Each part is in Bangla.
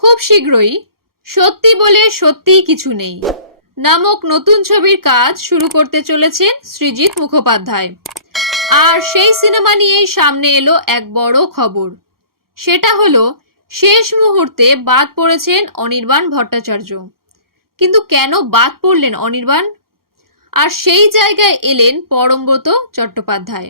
খুব শীঘ্রই সত্যি বলে সত্যিই কিছু নেই নামক নতুন ছবির কাজ শুরু করতে চলেছেন সৃজিত মুখোপাধ্যায়। আর সেই সিনেমা নিয়েই সামনে এলো এক বড় খবর। সেটা হলো শেষ মুহূর্তে বাদ পড়েছেন অনির্বাণ ভট্টাচার্য। কিন্তু কেন বাদ পড়লেন অনির্বাণ? আর সেই জায়গায় এলেন পরমব্রত চট্টোপাধ্যায়।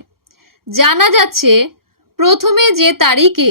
জানা যাচ্ছে প্রথমে যে তারিখে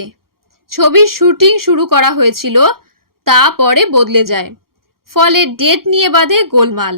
ছবির শুটিং শুরু করা হয়েছিল তা পরে বদলে যায়, ফলে ডেট নিয়ে বাঁধে গোলমাল।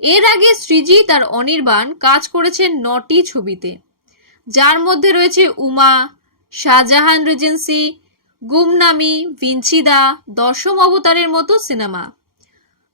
এর আগে সৃজিত আর অনির্বাণ কাজ করেছেন 9টি ছবিতে, যার মধ্যে রয়েছে উমা, শাহজাহান রিজেন্সি, গুমনামি, ভিঞ্চিদা, দশম অবতারের মতো সিনেমা।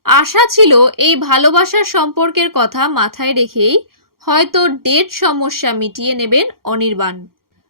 আশা ছিল এই ভালোবাসার সম্পর্কের কথা মাথায় রেখেই হয়তো ডেট সমস্যা মিটিয়ে নেবেন অনির্বাণ।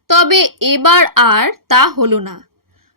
তবে এবার আর তা হলো না,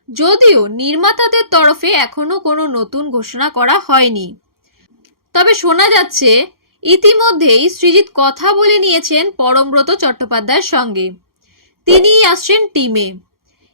যদিও নির্মাতাদের তরফে এখনো কোনো নতুন ঘোষণা করা হয়নি। তবে শোনা যাচ্ছে ইতিমধ্যেই সৃজিত কথা বলে নিয়েছেন পরমব্রত চট্টোপাধ্যায়ের সঙ্গে, তিনিই আসছেন টিমে।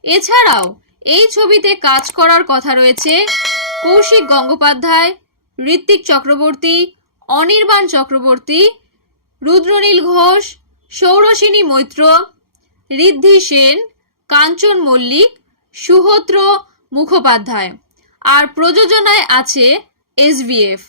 এছাড়াও এই ছবিতে কাজ করার কথা রয়েছে কৌশিক গঙ্গোপাধ্যায়, ঋত্বিক চক্রবর্তী, অনির্বাণ চক্রবর্তী, রুদ্রনীল ঘোষ, সৌরসিনী মৈত্র, ঋদ্ধি সেন, কাঞ্চন মল্লিক, সুহদ্র মুখোপাধ্যায়। আর প্রযোজনায় আছে SVF।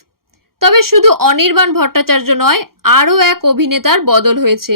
তবে শুধু অনির্বাণ ভট্টাচার্য নয়, আরও এক অভিনেতার বদল হয়েছে।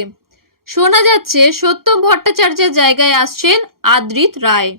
শোনা যাচ্ছে সত্যম ভট্টাচার্যের জায়গায় আসছেন আদ্রিত রায়।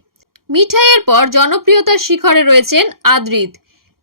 মিঠাইয়ের পর জনপ্রিয়তার শিখরে রয়েছেন আদ্রিত।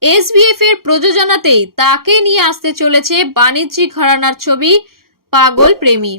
SVF এর প্রযোজনাতেই তাকে নিয়ে আসতে চলেছে বাণিজ্যিক ঘরানার ছবি পাগল প্রেমী।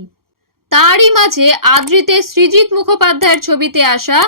তারই মাঝে আদ্রিতের সৃজিত মুখোপাধ্যায়ের ছবিতে আসা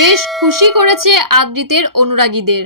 বেশ খুশি করেছে আদ্রিতের অনুরাগীদের।